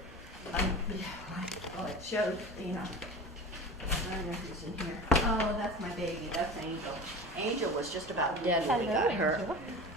Well, it shows, I don't know who's in here. Oh, that's my baby. That's Angel. Angel was just about dead when we got her.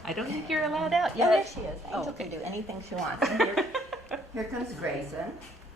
I don't think you're allowed out Oh, yet. there she is. Angel can do anything she wants. And here comes Grayson.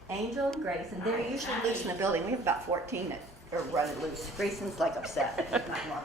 Angel and Grayson. They're usually loose in the building. We have about 14 that are running loose. Grayson's like upset. It's not normal.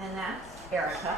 And that's Erica.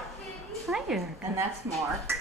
Hi, Erica. And that's Mark.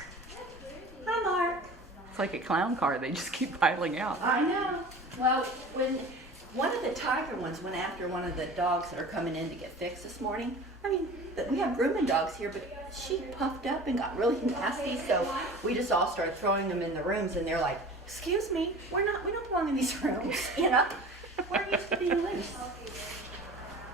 Hi, Mark. It's like a clown car. They just keep piling out. I know. Well, when one of the tiger ones went after one of the dogs that are coming in to get fixed this morning, I mean, we have grooming dogs here, but she puffed up and got really nasty, so we just all started throwing them in the rooms, and they're like, excuse me, we don't belong in these rooms, We're used to being loose.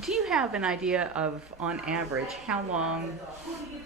Do you have an idea of, on average, how long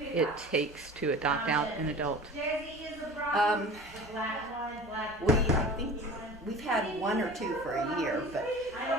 it takes to adopt out an adult? I think we've had 1 or 2 for a year, but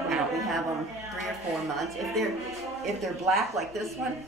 we have them 3 or 4 months. If they're black like this one,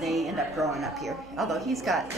they end up growing up here. Although he's got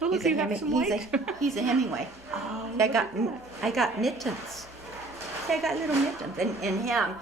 Oh, look, you have some white. he's a Hemingway. I got mittens. I got little mittens, and him,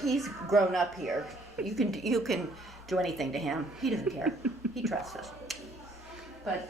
he's grown up here. You can do anything to him. He doesn't care. He trusts us. But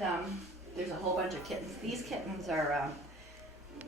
there's a whole bunch of kittens. These kittens are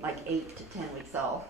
like 8 to 10 weeks old.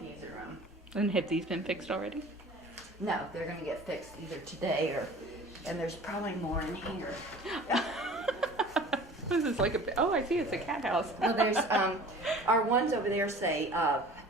These are And have these been fixed already? no, they're gonna get fixed either today and there's probably more in here. This is like I see, it's a cat house. Well, there's our ones over there say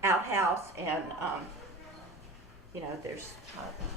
outhouse, and there's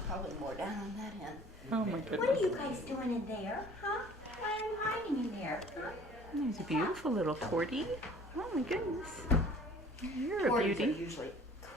probably more down on that end. Oh my What are goodness. you guys doing in there, huh? Why are you hiding in there, huh? There's a beautiful little Forty. Oh my goodness. You're a Forties are beauty. usually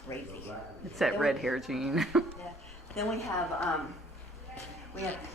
crazy. It's that red hair gene. Yeah. Then we have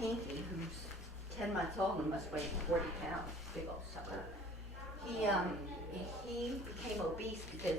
Pinky, who's 10 months old and must weigh 40 pounds. Big old sucker. He became obese because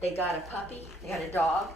they got a puppy, they got a dog,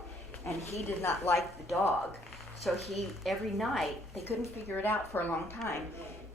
and he did not like the dog. So every night, they couldn't figure it out for a long time,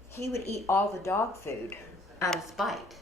he would eat all the dog food out of spite.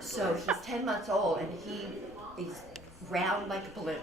So he's 10 months old and he's round like a balloon.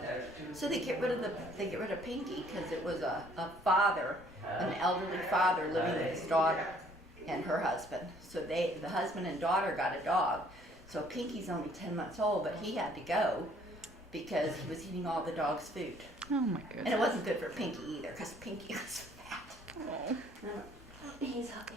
So they get rid of Pinky because it was an elderly father living with his daughter and her husband. So the husband and daughter got a dog. So Pinky's only 10 months old, but he had to go because he was eating all the dog's food. Oh my And it goodness. wasn't good for Pinky either because Pinky was fat. Oh.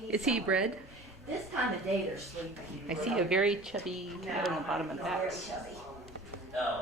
Is he bred? This time of day they're sleeping. I see a very chubby cat on the bottom of that Very chubby.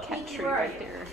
cat tree right there.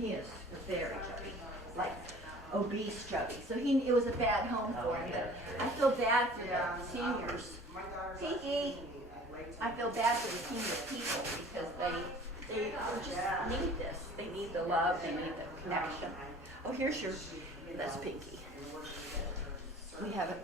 He is very chubby, like obese chubby. So it was a bad home for him. But I feel bad for the seniors. Pinky, I feel bad for the senior people because they just need this. They need the love. They need the connection. Oh, here's that's Pinky.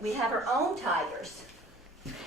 We have our own tigers.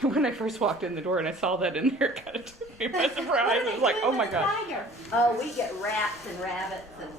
When I first walked in the door and I saw that in there, it kind of took me by surprise. I was like, oh my god. Tiger? Oh, we get rats and rabbits and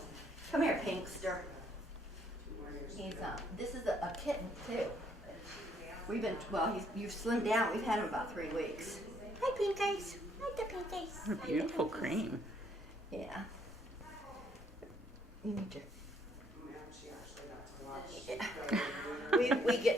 come here, Pinkster. This is a kitten too. You've slimmed down. We've had him about 3 weeks. Hi, Pinkies. Hi, the Pinkies. A beautiful cream. Yeah. You need to.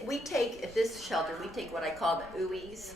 We take at this shelter. We take what I call the ooies,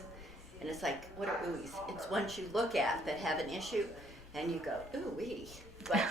and it's like, what are ooies? It's ones you look at that have an issue, and you go ooh-wee. But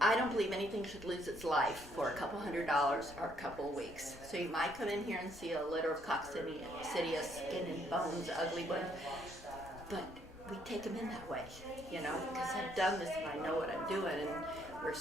I don't believe anything should lose its life for a couple $100 or a couple of weeks. So you might come in here and see a litter of coccidia, skin and bones, ugly ones, but we take them in that way, because I've done this and I know what I'm doing, and in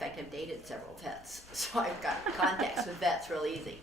fact, I've dated several vets, so I've got contacts with vets real easy,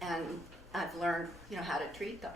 and I've learned, how to treat them.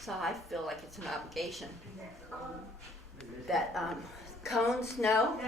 So I feel like it's an obligation. That cones, no.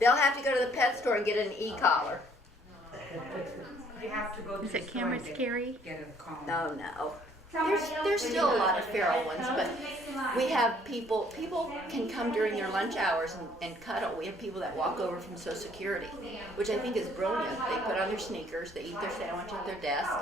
They'll have to go to the pet store and get an e-collar. You have to go to Is the that store camera and scary? get a comb. No. There's still a lot of feral ones, but we have people can come during their lunch hours and cuddle. We have people that walk over from Social Security, which I think is brilliant. They put on their sneakers, they eat their sandwich at their desk,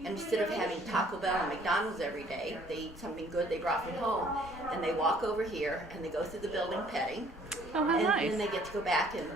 and instead of having Taco Bell and McDonald's every day, they eat something good they brought from home, and they walk over here and they go through the building petting, Oh, how and nice. then they get to go back and,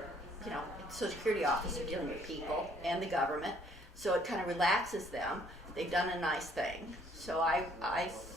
Social Security office are dealing with people and the government, so it kind of relaxes them. They've done a nice thing. So I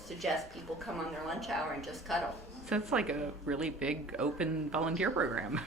suggest people come on their lunch hour and just cuddle. So it's like a really big open volunteer program.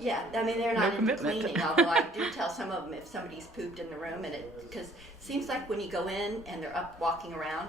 Yeah, I mean, they're No not into commitment. cleaning, although I do tell some of them if somebody's pooped in the room, because it seems like when you go in and they're up walking around,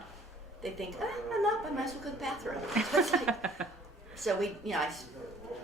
they think, I'm up, I might as well go to the bathroom. So it's like, I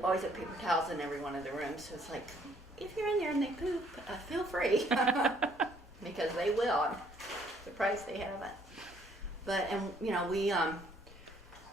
always have paper towels in every one of the rooms, so it's like, if you're in there and they poop, feel free, because they will. I'm surprised they haven't. But, we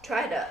try to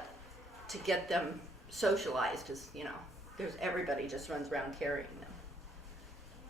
get them socialized, because, everybody just runs around carrying them.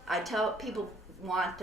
I tell people want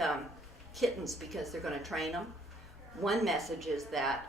kittens because they're going to train them. One message is that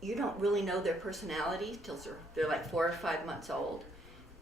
you don't really know their personality till they're like 4 or 5 months old,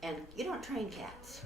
and you don't train cats.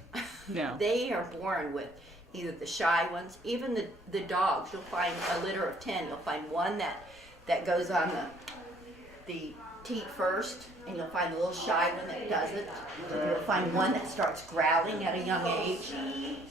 No. They are born with either the shy ones, even the dogs. You'll find a litter of 10. You'll find one that goes on the teat first, and you'll find the little shy one that doesn't. You'll find one that starts growling at a young age.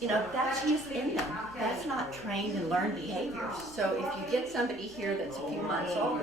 That's just in them. That's not trained and learned behaviors. So if you get somebody here that's a few months old,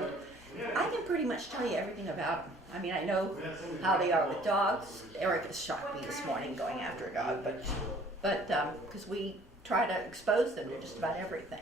I can pretty much tell you everything about them. I mean, I know how they are with dogs. Erica shocked me this morning going after a dog, but because we try to expose them to just about everything.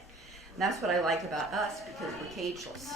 And that's what I like about us, because we're cageless.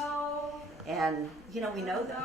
And, we know them.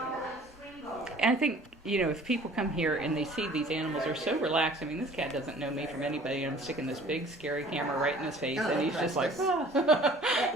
And I think, if people come here and they see these animals are so relaxed. I mean, this cat doesn't know me from anybody. I'm sticking this big, scary camera right in his face, and he's just like,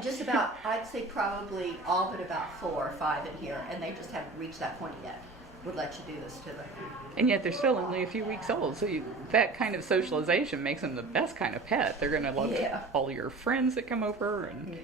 Just about, I'd say probably all but about 4 or 5 in here, and they just haven't reached that point yet. Would let you do this to them. And yet they're still only a few weeks old. So that kind of socialization makes them the best kind of pet. They're going to love all your friends that come over. And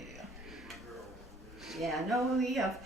Yeah, no, we have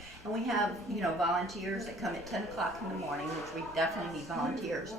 volunteers that come at 10 o'clock in the morning, which we definitely need volunteers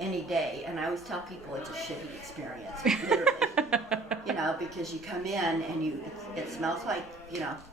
any day. And I always tell people it's a shitty experience, literally. Because you come in and it smells like,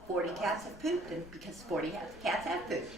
40 cats have pooped, and because 40 cats have pooped.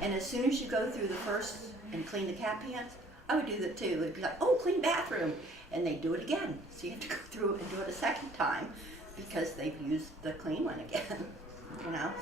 And as soon as you go through the first and clean the cat pans, I would do that too. It'd be like, oh, clean bathroom. And they do it again. So you have to go through and do it a second time because they've used the clean one again.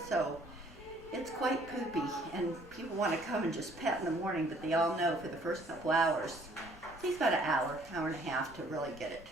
So it's quite poopy. And people want to come and just pet in the morning, but they all know for the first couple hours, it takes about an hour and a half to really get it.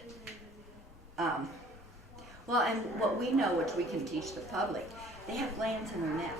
Well, and what we know, which we can teach the public, they have glands in their neck.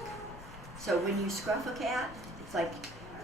So when you scruff a cat, it's like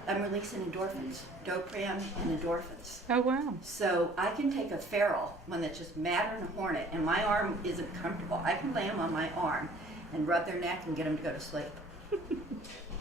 I'm releasing endorphins, dopamine and endorphins. Oh, wow. So I can take a feral, one that's just madder than a hornet, and my arm isn't comfortable. I can lay them on my arm and rub their neck and get them to go to sleep.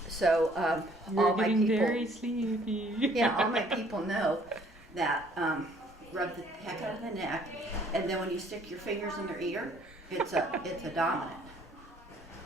So all my people, very sleepy. yeah, all my people know that rub the heck out of the neck, and then when you stick your fingers in their ear, it's a dominant.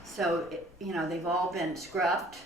So they've all been scrubbed,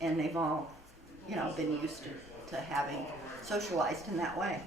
and they've all been used to having socialized in that way.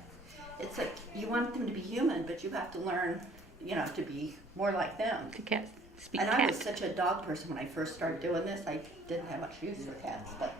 It's like you want them to be human, but you have to learn, to be more like them. The cat speak And cat. I was such a dog person when I first started doing this. I didn't have much use for cats, but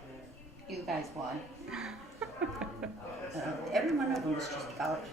you guys won. Every one of them was just about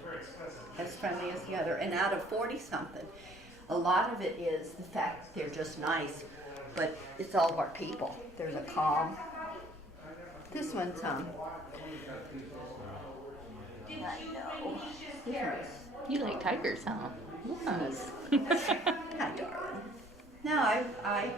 as friendly as the other. And out of 40-something, a lot of it is the fact they're just nice, but it's all of our people. There's a calm. This one's I know. You like tigers, huh? Yes. Hi, darling. No, I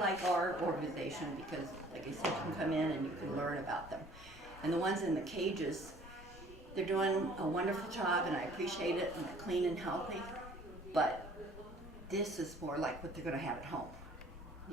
like our organization because, like I said, you can come in and you can learn about them. And the ones in the cages, they're doing a wonderful job, and I appreciate it, and they're clean and healthy. But this is more like what they're going to have at home,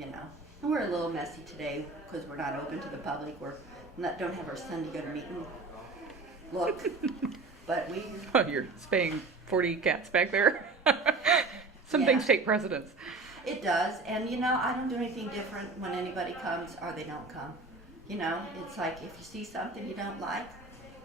And we're a little messy today because we're not open to the public. Don't have our Sunday go to meeting look, but we. Oh, you're spaying 40 cats back there. Some Yeah. things take precedence. It does, and I don't do anything different when anybody comes or they don't come. It's like if you see something you don't like,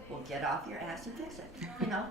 well, get off your ass and fix it.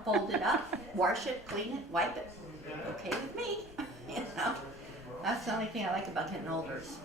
Fold it up, wash it, clean it, wipe it. Okay with me. That's the only thing I like about getting older. is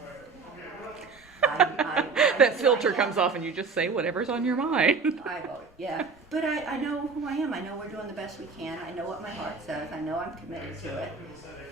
I That filter comes off and you just say whatever's on your mind. I vote, yeah. But I know who I am. I know we're doing the best we can. I know what my heart says. I know I'm committed to it.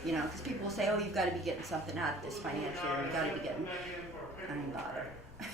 Because people will say, oh, you've got to be getting something out of this financially, or you've got to be getting. I don't bother.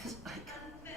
It's like,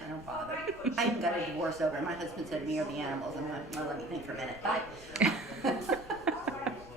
I don't bother. I even got a divorce over it. My husband said to me, "Are the animals?" I'm like, well, let me think for a minute. Bye.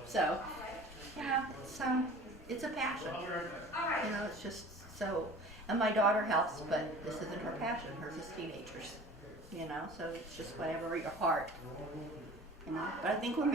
So, it's a passion. It's just so. And my daughter helps, but this isn't her passion. Hers is teenagers. So it's just whatever your heart. But I think we're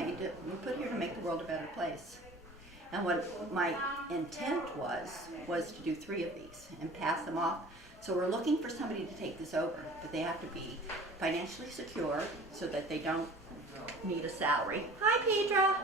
put here to make the world a better place. And what my intent was to do 3 of these and pass them off. So we're looking for somebody to take this over, but they have to be financially secure so that they don't need a salary. Hi, Petra.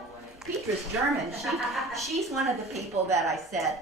Petra's German. She's one of the people that I said,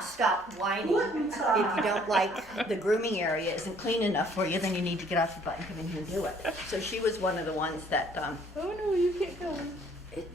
stop whining. If you don't like the grooming area isn't clean enough for you, then you need to get off your butt and come in here and do it. So she was one of the ones that Oh no, you can't go.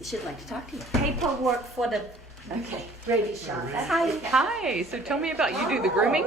she'd like to talk to you. Paperwork for the Okay. rabies shot. Hi, so tell me about you do the grooming?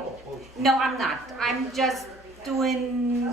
No, I'm not. I'm just doing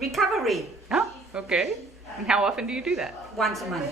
recovery Oh, okay. And how often do you do that? once a month.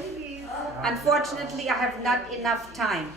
Unfortunately, I have not enough time.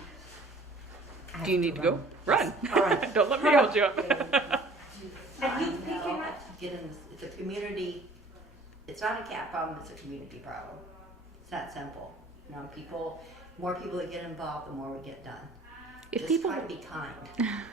I Do you have need to go? Run. All right. Don't let me hold you up. And you picking up? Get in. It's a community. It's not a cat problem. It's a community problem. It's that simple. More people that get involved, the more we get done. If Just people try to be kind.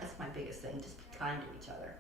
That's my biggest thing. Just be kind to each other.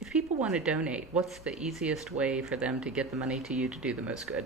if people want to donate, what's the easiest way for them to get the money to you to do the most good?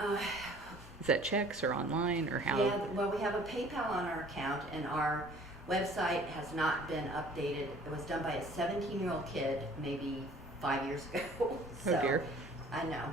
Is that checks or online or how? Yeah, well, we have a PayPal on our account, and our website has not been updated. It was done by a 17-year-old kid maybe 5 years ago. So, Oh dear. I know.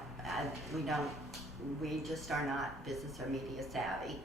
We just are not business or media savvy.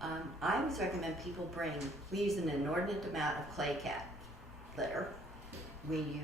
I always recommend people we use an inordinate amount of clay cat litter. We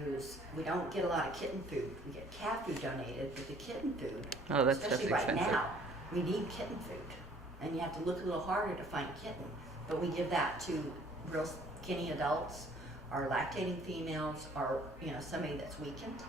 don't get a lot of kitten food. We get cat food donated, but the kitten food, Oh, that especially stuff's right expensive. now, we need kitten food. And you have to look a little harder to find kitten. But we give that to real skinny adults, or lactating females, or somebody that's weakened.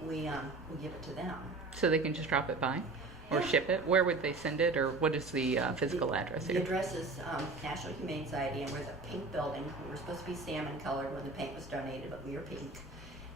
We give it to them. So they can just drop it by? Or Yeah. ship it? Where would they send it, or what is the physical address The here? address is National Humane Society, and we're the pink building. We were supposed to be salmon colored when the paint was donated, but we are pink.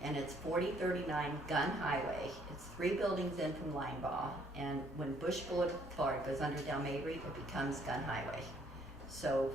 And it's 4039 Gun Highway. It's 3 buildings in from Linebaugh, and when Bush Boulevard goes under Del Mabry, it becomes Gun Highway. So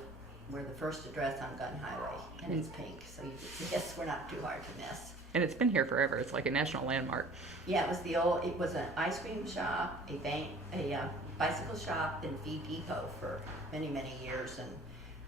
we're the first address on Gun Highway, and it's pink, so you can guess we're not too hard to miss. And it's been here forever. It's like a national landmark. Yeah, it was an ice cream shop, a bank, a bicycle shop, and feed depot for many, many years, and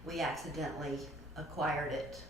we accidentally acquired it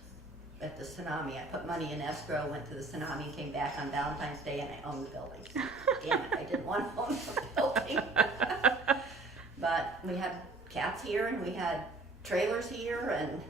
at the tsunami. I put money in escrow, went to the tsunami, came back on Valentine's Day, and I owned the building. Damn it, I didn't want to own the building. But we had cats here, and we had trailers here, and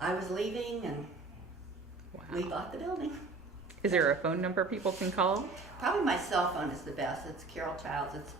I was leaving, and we bought the building. Is there a phone number people can call? Probably my cell phone is the best. It's Carol Childs. It's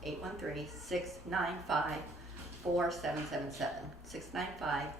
813-695-4777.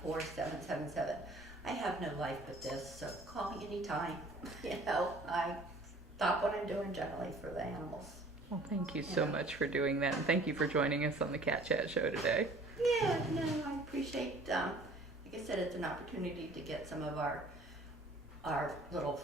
695-4777. I have no life but this, so call me anytime. You know, I stop what I'm doing generally for the animals. Well, thank you so much for doing that, and thank you for joining us on the Cat Chat show today. Yeah, no, I appreciate, like I said, it's an opportunity to get some of our little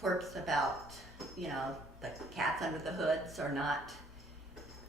quirks about, you know, the cats under the hoods are not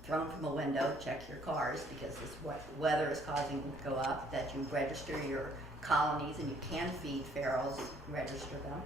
thrown from a window. Check your cars, because this weather is causing them to go up, that you register your colonies, and you can feed ferals, register them.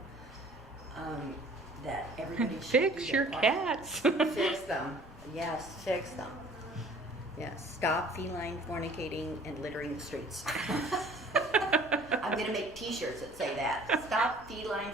That everybody should Fix do your their part. cats. Fix them. Yes, fix them. Yes, stop feline fornicating and littering the streets. I'm going to make t-shirts that say that. Stop feline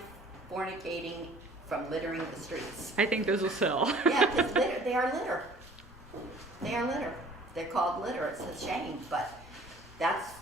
fornicating from littering the streets. I think those will sell. Yeah, because they are litter. They are litter. They're called litter. It's a shame, but that's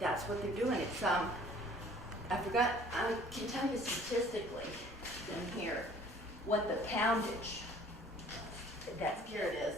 what they're doing. It's I forgot. I can tell you statistically in here what the poundage. Here it is.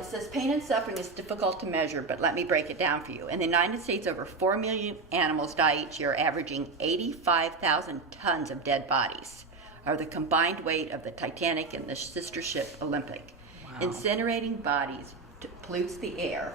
It says pain and suffering is difficult to measure, but let me break it down for you. In the United States, over 4 million animals die each year, averaging 85,000 tons of dead bodies, are the combined weight of the Titanic and the sister ship Olympic. Wow. Incinerating bodies pollutes the air.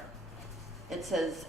It says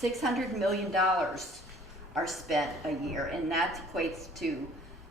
$600 million are spent a year, and that equates to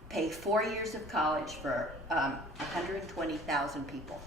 pay 4 years of college for 120,000 people.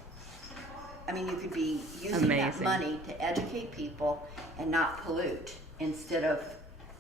I mean, you could be using that money to educate people and not pollute, instead of,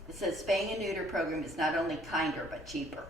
it says spaying and neuter program is not only kinder but cheaper.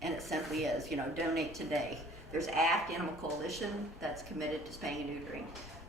And it simply is, you know, donate today. There's ACT Animal Coalition that's committed to spaying and neutering.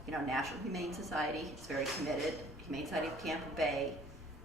You know, National Humane Society is very committed. Humane Society of Tampa Bay,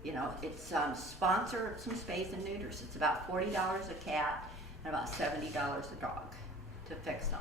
you know, it's sponsor some spays and neuters. It's about $40 a cat and about $70 a dog to fix them.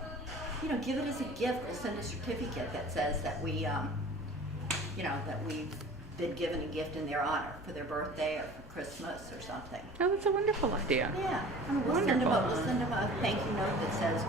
You know, give it as a gift. We'll send a certificate that says that we, you know, that we've been given a gift in their honor for their birthday or for Christmas or something. Oh, that's a wonderful idea. Yeah, I mean, we'll send them a thank you note that says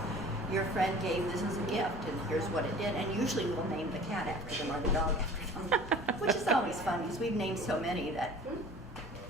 your friend gave this as a gift, and here's what it did. And usually we'll name the cat after them or the dog after them, which is always fun because we've named so many that,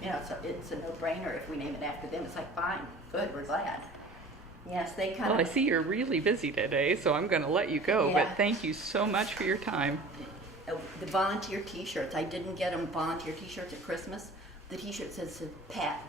you know, it's a no-brainer. If we name it after them, it's like, fine, good, we're glad. Yes, they kind Well, of. I see you're really busy today, so I'm going to let you go, Yeah. but thank you so much for your time. The volunteer t-shirts, I didn't get them volunteer t-shirts at Christmas. The t-shirt says pet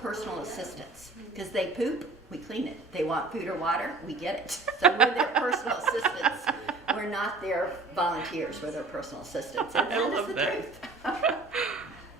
personal assistants, because they poop, we clean it. They want food or water, we get it. So we're their personal assistants. We're not their volunteers, we're their personal assistants. And I love the that. truth.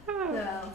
So,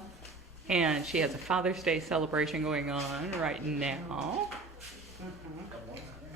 And she has a Father's Day celebration going on right now.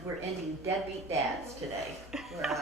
we're ending deadbeat dads today. We're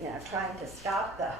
you know, trying to stop the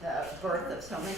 the birth of so many of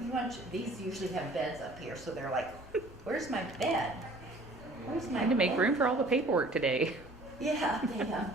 them. These usually have beds up here, so they're like, where's my bed? Where's my Trying to make bed? room for all the paperwork today. Yeah, yeah.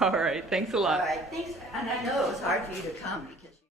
All right, thanks a lot. All right, thanks. And I know it was hard for you to come.